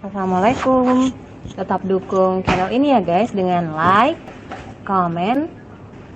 Assalamualaikum. Tetap dukung channel ini ya guys dengan like, comment,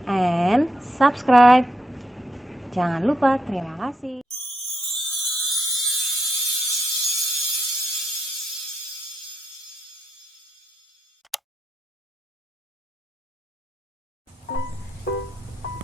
and subscribe. Jangan lupa, terima kasih.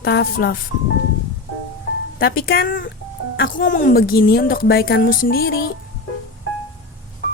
Tough love. Tapi kan aku ngomong begini untuk kebaikanmu sendiri.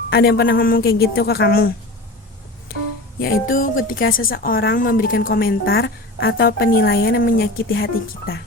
Ada yang pernah ngomong kayak gitu ke kamu? Yaitu ketika seseorang memberikan komentar atau penilaian yang menyakiti hati kita,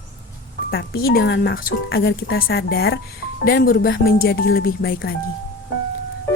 tetapi dengan maksud agar kita sadar dan berubah menjadi lebih baik lagi.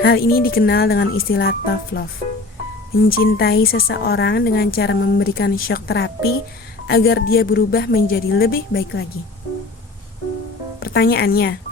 Hal ini dikenal dengan istilah tough love. Mencintai seseorang dengan cara memberikan shock terapi agar dia berubah menjadi lebih baik lagi. Pertanyaannya,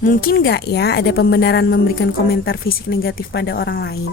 mungkin gak ya ada pembenaran memberikan komentar fisik negatif pada orang lain?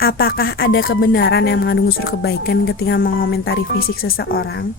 Apakah ada kebenaran yang mengandung unsur kebaikan ketika mengomentari fisik seseorang?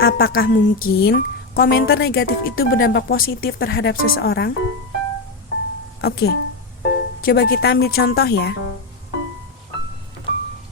Apakah mungkin komentar negatif itu berdampak positif terhadap seseorang? Oke, coba kita ambil contoh ya.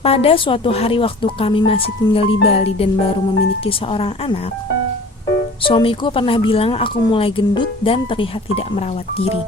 Pada suatu hari waktu kami masih tinggal di Bali dan baru memiliki seorang anak, suamiku pernah bilang aku mulai gendut dan terlihat tidak merawat diri.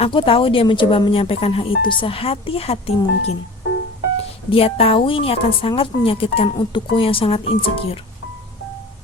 Aku tahu dia mencoba menyampaikan hal itu sehati-hati mungkin. Dia tahu ini akan sangat menyakitkan untukku yang sangat insecure.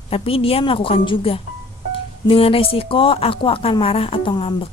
Tapi dia melakukan juga. Dengan resiko aku akan marah atau ngambek.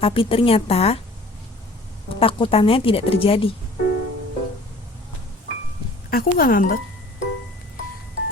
Tapi ternyata ketakutannya tidak terjadi. Aku gak ngambek,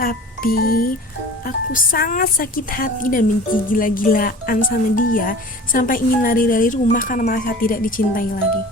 tapi aku sangat sakit hati dan benci gila-gilaan sama dia sampai ingin lari dari rumah karena merasa tidak dicintai lagi.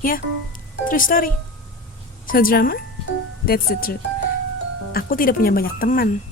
Ya, true story. So drama? That's the truth. Aku tidak punya banyak teman.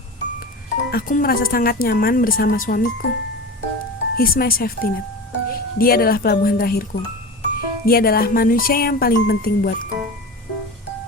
Aku merasa sangat nyaman bersama suamiku. He's my safety net. Dia adalah pelabuhan terakhirku. Dia adalah manusia yang paling penting buatku.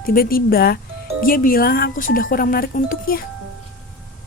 Tiba-tiba dia bilang aku sudah kurang menarik untuknya.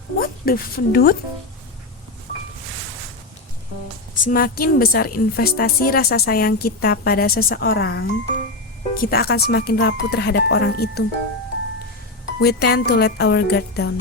What the dude? Semakin besar investasi rasa sayang kita pada seseorang, kita akan semakin rapuh terhadap orang itu. We tend to let our guard down.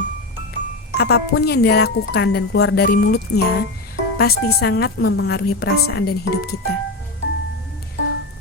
Apapun yang dia lakukan dan keluar dari mulutnya pasti sangat mempengaruhi perasaan dan hidup kita.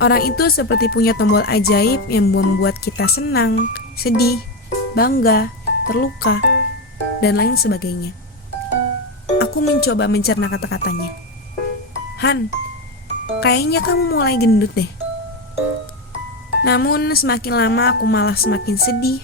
Orang itu seperti punya tombol ajaib yang membuat kita senang, sedih, bangga, terluka, dan lain sebagainya. Aku mencoba mencerna kata-katanya. Han, kayaknya kamu mulai gendut deh. Namun semakin lama aku malah semakin sedih,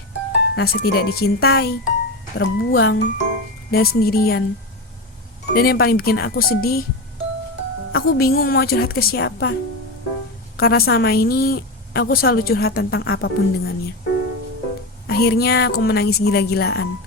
rasa tidak dicintai, terbuang, dan sendirian. Dan yang paling bikin aku sedih, aku bingung mau curhat ke siapa. Karena selama ini aku selalu curhat tentang apapun dengannya. Akhirnya aku menangis gila-gilaan,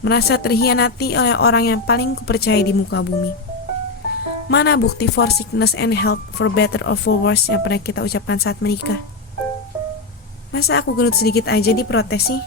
merasa terhianati oleh orang yang paling kupercaya di muka bumi. Mana bukti for sickness and health, for better or for worse yang pernah kita ucapkan saat menikah? Masa aku gendut sedikit aja diprotes sih?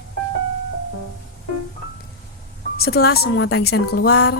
Setelah semua tangisan keluar,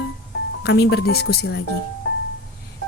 kami berdiskusi lagi.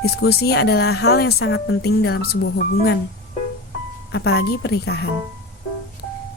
Diskusi adalah hal yang sangat penting dalam sebuah hubungan, apalagi pernikahan.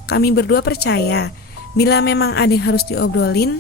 Kami berdua percaya, bila memang ada yang harus diobrolin,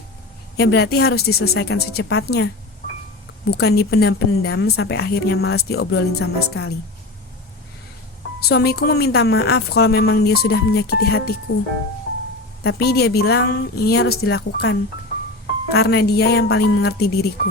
ya berarti harus diselesaikan secepatnya. Bukan dipendam-pendam sampai akhirnya malas diobrolin sama sekali. Suamiku meminta maaf kalau memang dia sudah menyakiti hatiku. Tapi dia bilang ini harus dilakukan, karena dia yang paling mengerti diriku.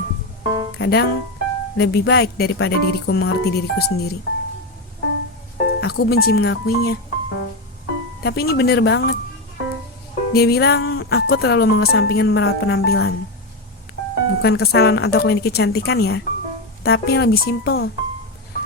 Kadang lebih baik daripada diriku mengerti diriku sendiri. Aku benci mengakuinya. Tapi ini bener banget. Dia bilang aku terlalu mengesampingkan merawat penampilan. Bukan kesalahan atau klinik kecantikan ya, tapi yang lebih simpel.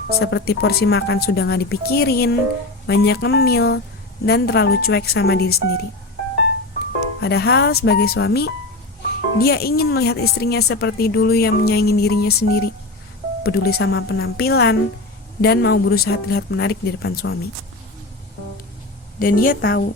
Seperti porsi makan sudah gak dipikirin, banyak ngemil, dan terlalu cuek sama diri sendiri. Padahal sebagai suami, dia ingin melihat istrinya seperti dulu yang menyayangi dirinya sendiri, peduli sama penampilan, dan mau berusaha terlihat menarik di depan suami. Dan dia tahu,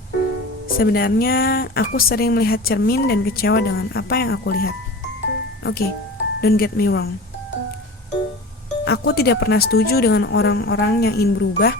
sebenarnya aku sering melihat cermin dan kecewa dengan apa yang aku lihat. Oke, don't get me wrong. Aku tidak pernah setuju dengan orang-orang yang ingin berubah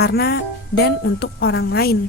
karena dan untuk orang lain,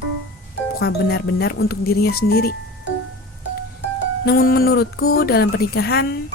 bukan benar-benar untuk dirinya sendiri. Namun menurutku dalam pernikahan,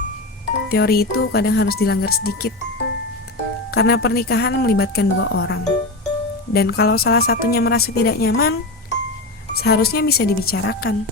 teori itu kadang harus dilanggar sedikit. Karena pernikahan melibatkan dua orang. Dan kalau salah satunya merasa tidak nyaman, seharusnya bisa dibicarakan.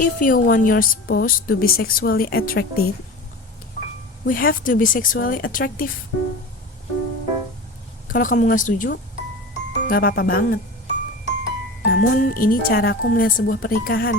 If you want your spouse to be sexually attractive, we have to be sexually attractive. Kalau kamu gak setuju, gak apa-apa banget. Namun ini caraku melihat sebuah pernikahan.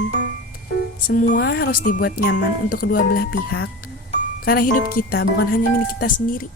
Semua harus dibuat nyaman untuk kedua belah pihak, karena hidup kita bukan hanya milik kita sendiri,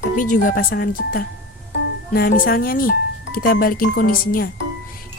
tapi juga pasangan kita. Nah misalnya nih, kita balikin kondisinya,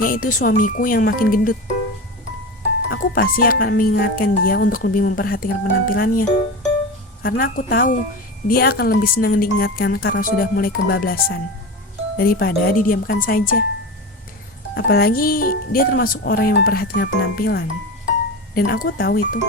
yaitu suamiku yang makin gendut. Aku pasti akan mengingatkan dia untuk lebih memperhatikan penampilannya, karena aku tahu dia akan lebih senang diingatkan karena sudah mulai kebablasan, daripada didiamkan saja. Apalagi dia termasuk orang yang memperhatikan penampilan, dan aku tahu itu.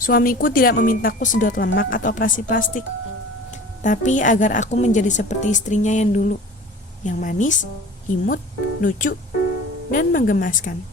Suamiku tidak memintaku sedot lemak atau operasi plastik, tapi agar aku menjadi seperti istrinya yang dulu, yang manis, imut, lucu, dan menggemaskan.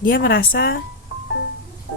Dia merasa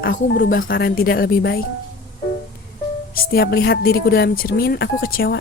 aku berubah karena tidak lebih baik. Setiap lihat diriku dalam cermin, aku kecewa.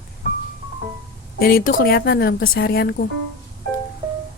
Dan itu kelihatan dalam keseharianku.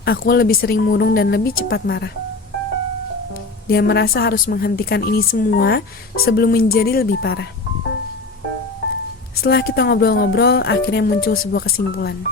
Aku lebih sering murung dan lebih cepat marah. Dia merasa harus menghentikan ini semua sebelum menjadi lebih parah. Setelah kita ngobrol-ngobrol, akhirnya muncul sebuah kesimpulan.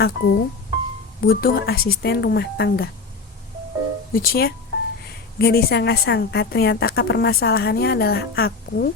Aku butuh asisten rumah tangga. Lucu ya? Gak disangka-sangka ternyata permasalahannya adalah aku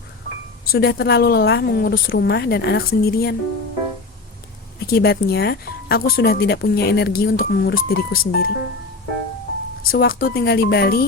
sudah terlalu lelah mengurus rumah dan anak sendirian. Akibatnya, aku sudah tidak punya energi untuk mengurus diriku sendiri. Sewaktu tinggal di Bali,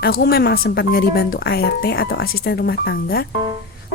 aku memang sempat gak dibantu ART atau asisten rumah tangga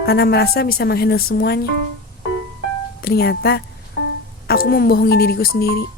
karena merasa bisa menghandle semuanya. Ternyata, aku membohongi diriku sendiri.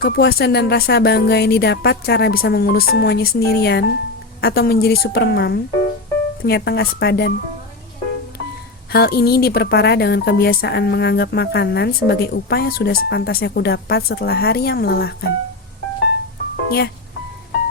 Kepuasan dan rasa bangga yang didapat karena bisa mengurus semuanya sendirian atau menjadi super mom ternyata gak sepadan. Hal ini diperparah dengan kebiasaan menganggap makanan sebagai upah yang sudah sepantasnya ku dapat setelah hari yang melelahkan. Ya,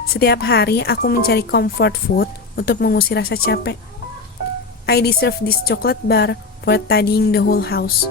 setiap hari aku mencari comfort food untuk mengusir rasa capek. I deserve this chocolate bar for tidying the whole house.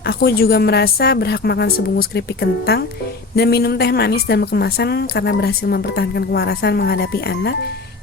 Aku juga merasa berhak makan sebungkus keripik kentang dan minum teh manis dalam kemasan karena berhasil mempertahankan kewarasan menghadapi anak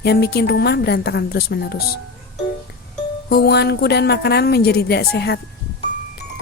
yang bikin rumah berantakan terus-menerus. Hubunganku dan makanan menjadi tidak sehat.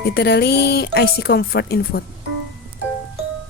Literally, I see comfort in food.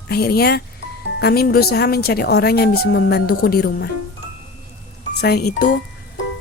Akhirnya, kami berusaha mencari orang yang bisa membantuku di rumah. Selain itu,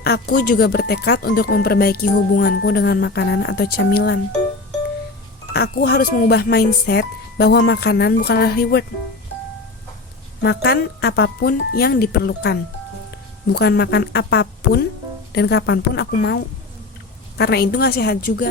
aku juga bertekad untuk memperbaiki hubunganku dengan makanan atau camilan. Aku harus mengubah mindset bahwa makanan bukanlah reward. Makan apapun yang diperlukan, bukan makan apapun dan kapanpun aku mau, karena itu gak sehat juga.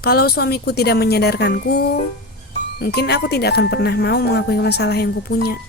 Kalau suamiku tidak menyadarkanku, mungkin aku tidak akan pernah mau mengakui masalah yang kupunya.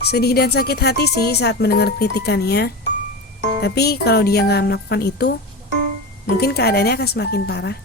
Sedih dan sakit hati sih saat mendengar kritikannya, tapi kalau dia gak melakukan itu, mungkin keadaannya akan semakin parah.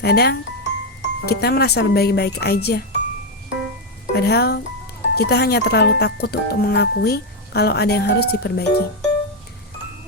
Kadang, kita merasa baik-baik aja. Padahal, kita hanya terlalu takut untuk mengakui kalau ada yang harus diperbaiki.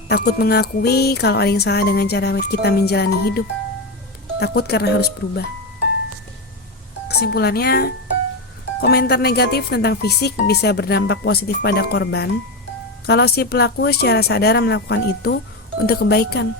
Takut mengakui kalau ada yang salah dengan cara kita menjalani hidup. Takut karena harus berubah. Kesimpulannya, komentar negatif tentang fisik bisa berdampak positif pada korban kalau si pelaku secara sadar melakukan itu untuk kebaikan,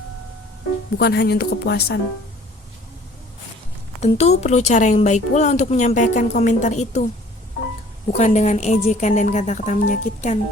bukan hanya untuk kepuasan. Tentu perlu cara yang baik pula untuk menyampaikan komentar itu, bukan dengan ejekan dan kata-kata menyakitkan,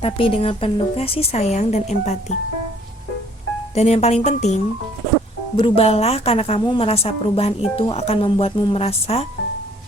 tapi dengan penuh kasih sayang dan empati. Dan yang paling penting, berubahlah karena kamu merasa perubahan itu akan membuatmu merasa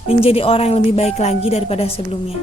menjadi orang yang lebih baik lagi daripada sebelumnya.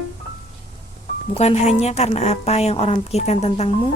Bukan hanya karena apa yang orang pikirkan tentangmu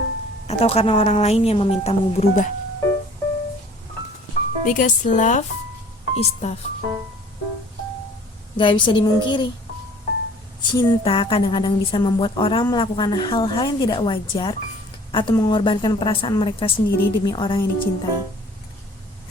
atau karena orang lain yang memintamu berubah. Because love is tough. Gak bisa dimungkiri. Cinta kadang-kadang bisa membuat orang melakukan hal-hal yang tidak wajar atau mengorbankan perasaan mereka sendiri demi orang yang dicintai.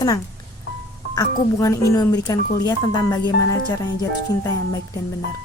Tenang, aku bukan ingin memberikan kuliah tentang bagaimana caranya jatuh cinta yang baik dan benar,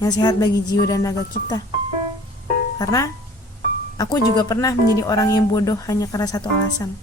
yang sehat bagi jiwa dan raga kita. Karena aku juga pernah menjadi orang yang bodoh hanya karena satu alasan: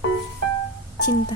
cinta.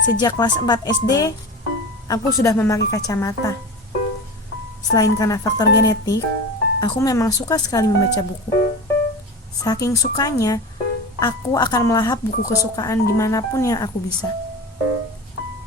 Sejak kelas 4 SD, aku sudah memakai kacamata. Selain karena faktor genetik, aku memang suka sekali membaca buku. Saking sukanya, aku akan melahap buku kesukaan dimanapun yang aku bisa.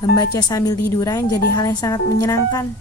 Membaca sambil tiduran jadi hal yang sangat menyenangkan.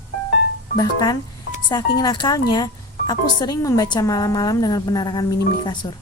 Bahkan, saking nakalnya, aku sering membaca malam-malam dengan penerangan minim di kasur.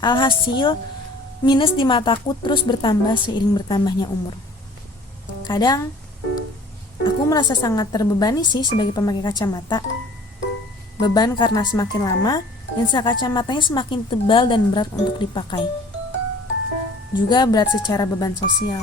Alhasil, minus di mataku terus bertambah seiring bertambahnya umur. Kadang, aku merasa sangat terbebani sih sebagai pemakai kacamata. Beban karena semakin lama, lensa kacamatanya semakin tebal dan berat untuk dipakai. Juga berat secara beban sosial.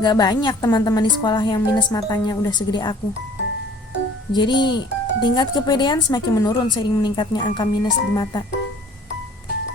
Gak banyak teman-teman di sekolah yang minus matanya udah segede aku. Jadi, tingkat kepedean semakin menurun seiring meningkatnya angka minus di mata.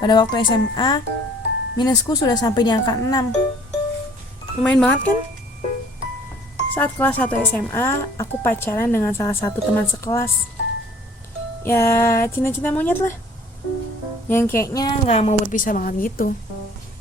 Pada waktu SMA, minusku sudah sampai di angka 6. Lumayan banget kan? Saat kelas 1 SMA, aku pacaran dengan salah satu teman sekelas. Ya, cinta-cinta monyet lah. Yang kayaknya gak mau berpisah banget gitu.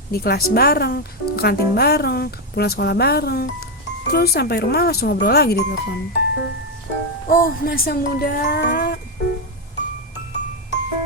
Di kelas bareng, ke kantin bareng, pulang sekolah bareng, terus sampai rumah langsung ngobrol lagi di telepon. Oh, masa muda.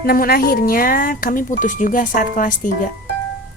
Namun akhirnya kami putus juga saat kelas 3,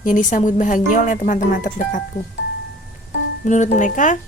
yang disambut bahagia oleh teman-teman terdekatku. Menurut mereka,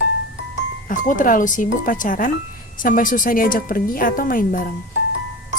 aku terlalu sibuk pacaran sampai susah diajak pergi atau main bareng.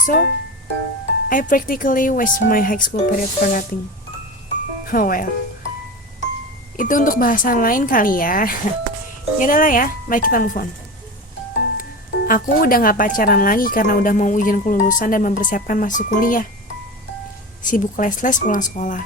So, I practically waste my high school period for nothing. Oh well, itu untuk bahasan lain kali ya. Yaudah lah ya, mari kita move on. Aku udah gak pacaran lagi karena udah mau ujian kelulusan dan mempersiapkan masuk kuliah. Sibuk les-les pulang sekolah.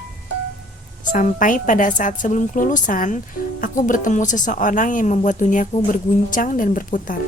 Sampai pada saat sebelum kelulusan, aku bertemu seseorang yang membuat duniaku berguncang dan berputar.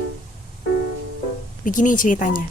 Begini ceritanya.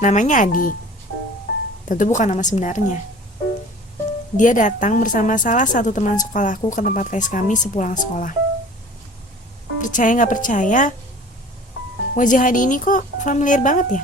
Namanya Adi. Tentu bukan nama sebenarnya. Dia datang bersama salah satu teman sekolahku ke tempat les kami sepulang sekolah. Percaya gak percaya, wajah Adi ini kok familiar banget ya?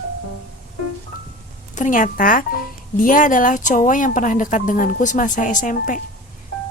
Ternyata dia adalah cowok yang pernah dekat denganku semasa SMP.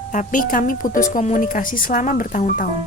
Tapi kami putus komunikasi selama bertahun-tahun.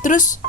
Terus,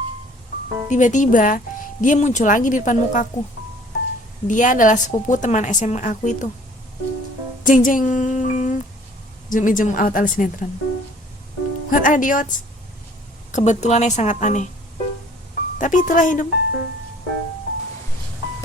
tiba-tiba dia muncul lagi di depan mukaku. Dia adalah sepupu teman SMA aku itu. Jeng jeng. Zoom in zoom out ala sinetron. What are the odds? Kebetulannya sangat aneh. Tapi itulah hidup.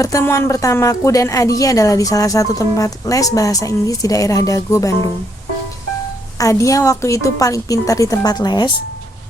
Pertemuan pertamaku dan Adi adalah di salah satu tempat les bahasa Inggris di daerah Dago, Bandung. Adi yang waktu itu paling pintar di tempat les,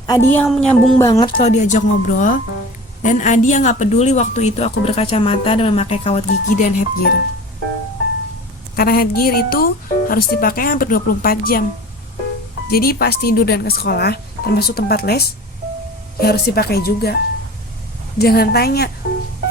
Adi yang menyambung banget kalau diajak ngobrol, dan Adi yang gak peduli waktu itu aku berkacamata dan memakai kawat gigi dan headgear. Karena headgear itu harus dipakai hampir 24 jam. Jadi pas tidur dan ke sekolah, termasuk tempat les, ya harus dipakai juga. Jangan tanya,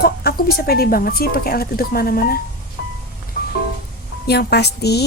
kok aku bisa pede banget sih pakai alat itu kemana-mana? Yang pasti,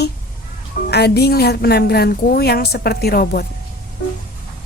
Adi ngelihat penampilanku yang seperti robot,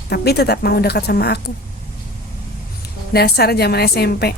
tapi tetap mau dekat sama aku. Dasar zaman SMP,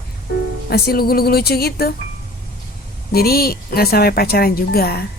masih lugu-lugu lucu gitu. Jadi gak sampai pacaran juga.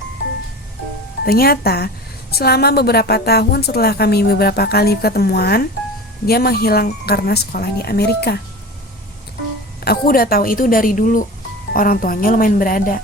Ternyata selama beberapa tahun setelah kami beberapa kali ketemuan, dia menghilang karena sekolah di Amerika. Aku udah tahu itu dari dulu. Orang tuanya lumayan berada.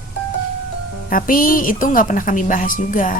Tapi itu gak pernah kami bahas juga.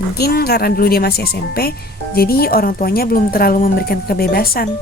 Mungkin karena dulu dia masih SMP, jadi orang tuanya belum terlalu memberikan kebebasan.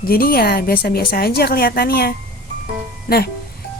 Jadi ya biasa-biasa aja kelihatannya. Nah,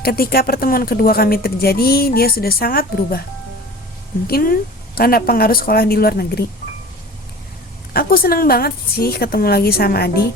ketika pertemuan kedua kami terjadi, dia sudah sangat berubah. Mungkin karena pengaruh sekolah di luar negeri. Aku senang banget sih ketemu lagi sama Adi.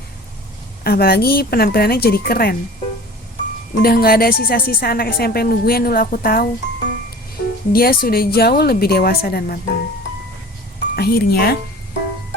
Apalagi penampilannya jadi keren. Udah gak ada sisa-sisa anak SMP lugu yang dulu aku tahu. Dia sudah jauh lebih dewasa dan matang. Akhirnya,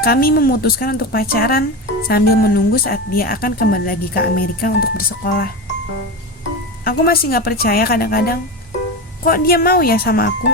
kami memutuskan untuk pacaran sambil menunggu saat dia akan kembali lagi ke Amerika untuk bersekolah. Aku masih gak percaya kadang-kadang. Kok dia mau ya sama aku?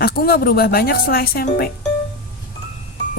Aku gak berubah banyak setelah SMP.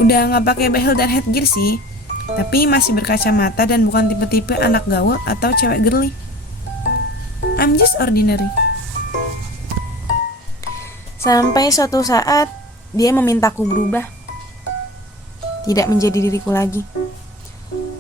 Udah gak pakai behel dan headgear sih, tapi masih berkacamata dan bukan tipe-tipe anak gaul atau cewek girly. I'm just ordinary. Sampai suatu saat dia memintaku berubah, tidak menjadi diriku lagi.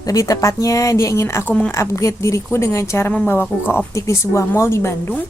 Lebih tepatnya, dia ingin aku mengupgrade diriku dengan cara membawaku ke optik di sebuah mall di Bandung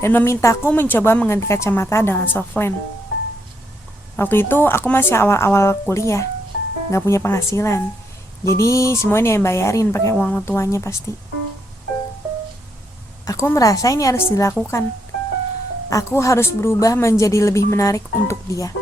dan memintaku mencoba mengganti kacamata dengan soft lens. Waktu itu aku masih awal-awal kuliah, gak punya penghasilan, jadi semuanya yang bayarin pakai uang tuanya pasti. Aku merasa ini harus dilakukan. Aku harus berubah menjadi lebih menarik untuk dia.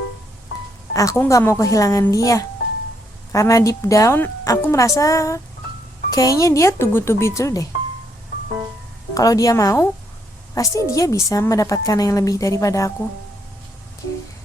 Aku gak mau kehilangan dia. Karena deep down, aku merasa kayaknya dia too good to be true deh. Kalau dia mau, pasti dia bisa mendapatkan yang lebih daripada aku.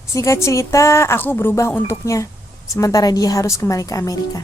Singkat cerita, aku berubah untuknya, sementara dia harus kembali ke Amerika.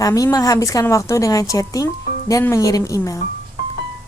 Kami menghabiskan waktu dengan chatting dan mengirim email.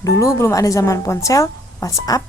Dulu belum ada zaman ponsel, WhatsApp,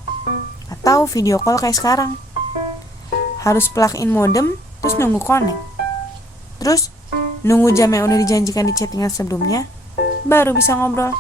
atau video call kayak sekarang. Harus plug in modem, terus nunggu connect. Terus nunggu jam yang udah dijanjikan di chattingan sebelumnya, baru bisa ngobrol.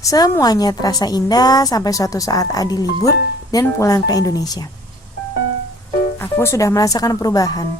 Semuanya terasa indah sampai suatu saat Adi libur dan pulang ke Indonesia. Aku sudah merasakan perubahan,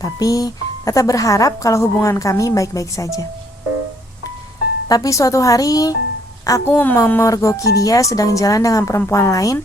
tapi tetap berharap kalau hubungan kami baik-baik saja. Tapi suatu hari, aku memergoki dia sedang jalan dengan perempuan lain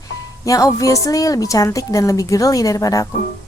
yang obviously lebih cantik dan lebih girly daripada aku.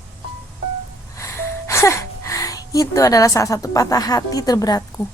Itu adalah salah satu patah hati terberatku.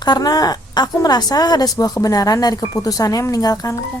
Karena aku merasa ada sebuah kebenaran dari keputusannya meninggalkanku.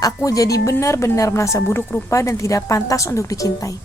Aku jadi benar-benar merasa buruk rupa dan tidak pantas untuk dicintai.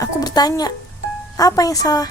Aku bertanya, apa yang salah?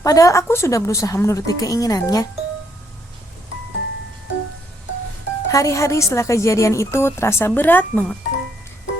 Padahal aku sudah berusaha menuruti keinginannya. Hari-hari setelah kejadian itu terasa berat banget.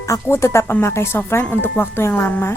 Aku tetap memakai softline untuk waktu yang lama,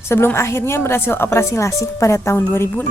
sebelum akhirnya berhasil operasi lasik pada tahun 2016.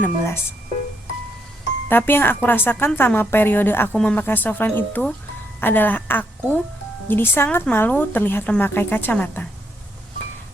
Tapi yang aku rasakan selama periode aku memakai softline itu adalah aku jadi sangat malu terlihat memakai kacamata.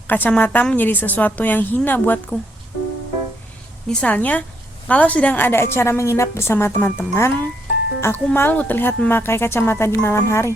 Kacamata menjadi sesuatu yang hina buatku. Misalnya, kalau sedang ada acara menginap bersama teman-teman, aku malu terlihat memakai kacamata di malam hari.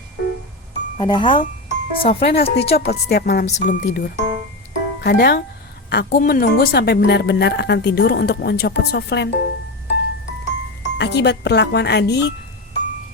Padahal softline harus dicopot setiap malam sebelum tidur. Kadang aku menunggu sampai benar-benar akan tidur untuk mencopot softline. Akibat perlakuan Adi,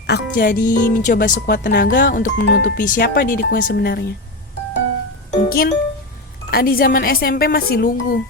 aku jadi mencoba sekuat tenaga untuk menutupi siapa diriku yang sebenarnya. Mungkin Adi zaman SMP masih lugu,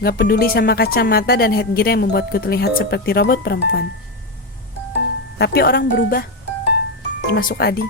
gak peduli sama kacamata dan headgear yang membuatku terlihat seperti robot perempuan. Tapi orang berubah, termasuk Adi.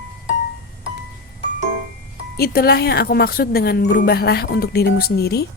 Itulah yang aku maksud dengan berubahlah untuk dirimu sendiri,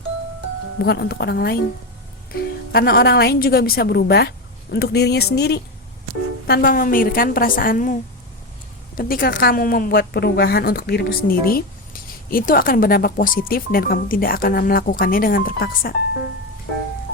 bukan untuk orang lain. Karena orang lain juga bisa berubah untuk dirinya sendiri, tanpa memikirkan perasaanmu. Ketika kamu membuat perubahan untuk dirimu sendiri, itu akan berdampak positif dan kamu tidak akan melakukannya dengan terpaksa.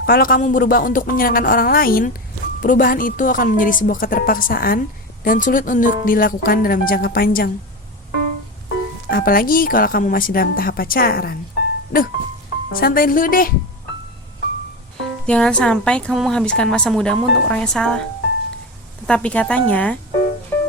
Kalau kamu berubah untuk menyenangkan orang lain, perubahan itu akan menjadi sebuah keterpaksaan dan sulit untuk dilakukan dalam jangka panjang. Apalagi kalau kamu masih dalam tahap pacaran. Duh, santai dulu deh. Jangan sampai kamu menghabiskan masa mudamu untuk orang yang salah. Tetapi katanya,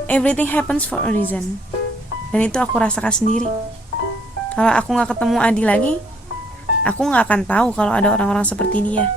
everything happens for a reason. Dan itu aku rasakan sendiri. Kalau aku gak ketemu Adi lagi, aku gak akan tahu kalau ada orang-orang seperti dia.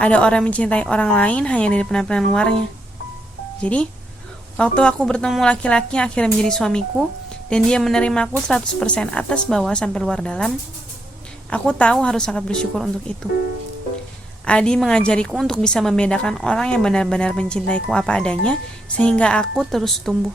Ada orang yang mencintai orang lain hanya dari penampilan luarnya. Jadi, waktu aku bertemu laki-laki yang akhirnya menjadi suamiku, dan dia menerimaku 100% atas bawah sampai luar dalam, aku tahu harus sangat bersyukur untuk itu. Adi mengajariku untuk bisa membedakan orang yang benar-benar mencintaiku apa adanya, sehingga aku terus tumbuh,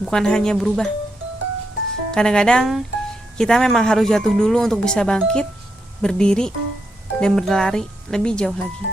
bukan hanya berubah. Kadang-kadang kita memang harus jatuh dulu untuk bisa bangkit, berdiri, dan berlari lebih jauh lagi.